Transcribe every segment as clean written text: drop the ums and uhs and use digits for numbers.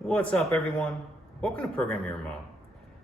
What's up, everyone? Welcome to Program Your Remote.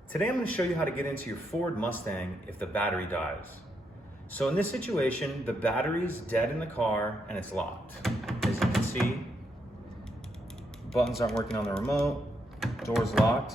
Today I'm going to show you how to get into your Ford Mustang if the battery dies. So in this situation, the battery's dead in the car and it's locked. As you can see, buttons aren't working on the remote, door's locked.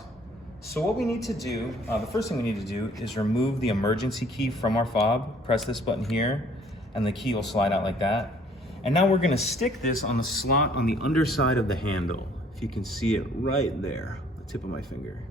So what we need to do, the first thing we need to do is remove the emergency key from our fob. Press this button here and the key will slide out like that. And now we're going to stick this on the slot on the underside of the handle. If you can see it right there, the tip of my finger.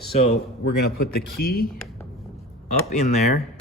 So we're going to put the key up in there,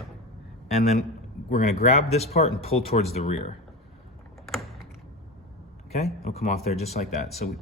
and then we're going to grab this part and pull towards the rear. Okay, it'll come off there just like that. So we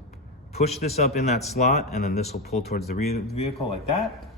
push this up in that slot, and then this will pull towards the rear of the vehicle like that.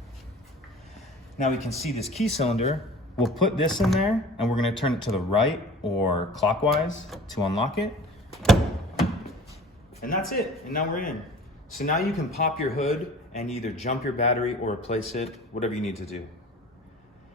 Now we can see this key cylinder. We'll put this in there, and we're going to turn it to the right or clockwise to unlock it. And that's it, and now we're in. So now you can pop your hood and either jump your battery or replace it, whatever you need to do.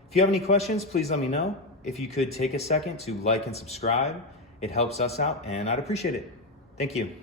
If you have any questions, please let me know. If you could take a second to like and subscribe, it helps us out and I'd appreciate it. Thank you.